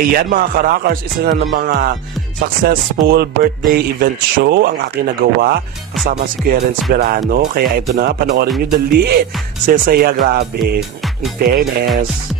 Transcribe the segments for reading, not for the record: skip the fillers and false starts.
Ayan mga karakars, isa na ng mga successful birthday event show ang aking nagawa kasama si Kuya Renz Verano. Kaya ito na, panoorin nyo dali. Sesaya, grabe. In fairness.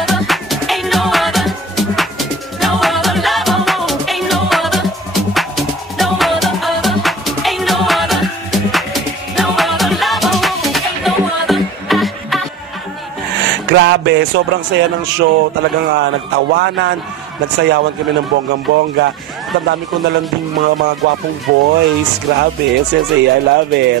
Grabe, sobrang saya ng show. Talagang nagtawanan, nagsayawan kami ng bonggang-bongga. At ang dami ko na lang din mga gwapong boys. Grabe, sensei, I love it.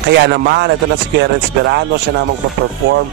Kaya naman, ito na si Kuya Renz Verano, siya namang pa-perform.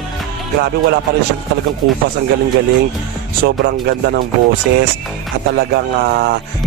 Grabe, wala pa rin siyang talagang kufas, ang galing-galing. Sobrang ganda ng boses. At talagang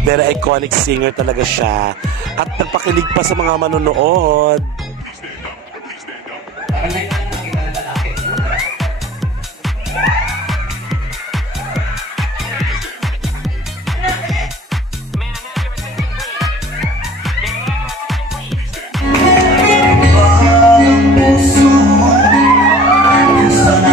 very iconic singer talaga siya. At nagpakilig pa sa mga manonood.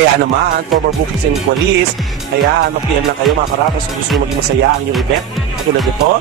Kaya naman, for more bookings and inquiries, kaya mag-PM lang kayo mga karakas kung gusto nyo maging masaya ang inyong event katulad nito.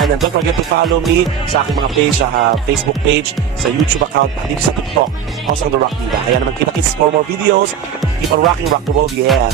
And then don't forget to follow me sa aking mga page, sa Facebook page, sa YouTube account, at dito sa TikTok, House of the Rock Diva. Kaya naman kita-kits for more videos. Keep on rocking, rock the world, yeah!